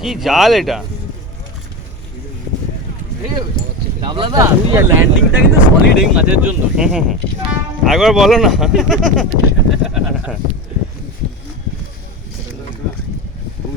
কি জাল এটা? ল্যান্ডিংটা কিন্তু সলিড এই মাছের জন্য। একবার বলো না।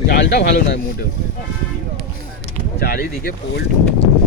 জালটা ভালো নয় মোটেও, চারিদিকে পোল্ট।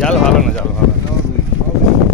জাল ভালো না, জাল ভালো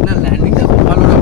না, ল্যান্ডিংটা খুব ভালো না।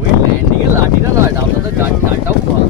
ওই ল্যান্ডিং এর লাঠিটা নয়, আপনাদের জালটাও খুব ভালো।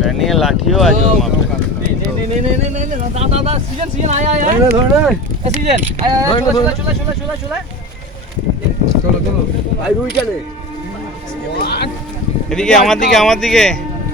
ল্যান্ডিং এর লাঠিও আছে ওর মাপে। দাদা সিজন সিজন আয় আয় আয় এ সিজন আয় আয় চলে চলে চলে চলে চলো চলো ভাই রুই জানে। এদিকে আমার দিকে, আমার দিকে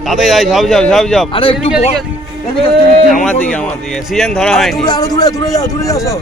তাড়াতাড়ি যাই, ঝপ ঝপ ঝপ ঝপ। আরে একটু আমার দিকে, আমার দিকে। সিজন ধরা হয়নি। আরো দূরে দূরে যাও, দূরে যাও সব।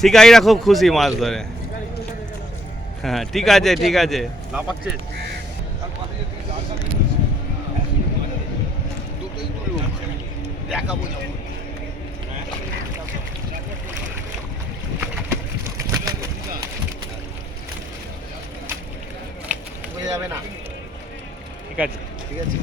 শিকারীরা খুব খুশি মাছ ধরে। হ্যাঁ ঠিক আছে, ঠিক আছে। যাবে না, ঠিক আছে, ঠিক আছে,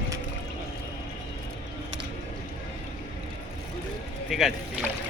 ঠিক আছে, ঠিক আছে।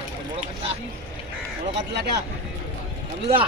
বড় কাতলাটা আমদা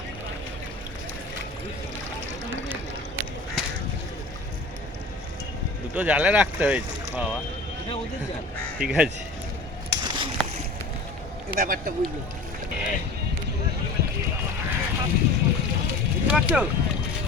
দুটো জালে রাখতে হয়েছে বাবা। ঠিক আছে, ব্যাপারটা বুঝলো। বুঝতে পারছো?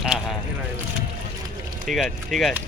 হ্যাঁ হ্যাঁ ঠিক আছে, ঠিক আছে।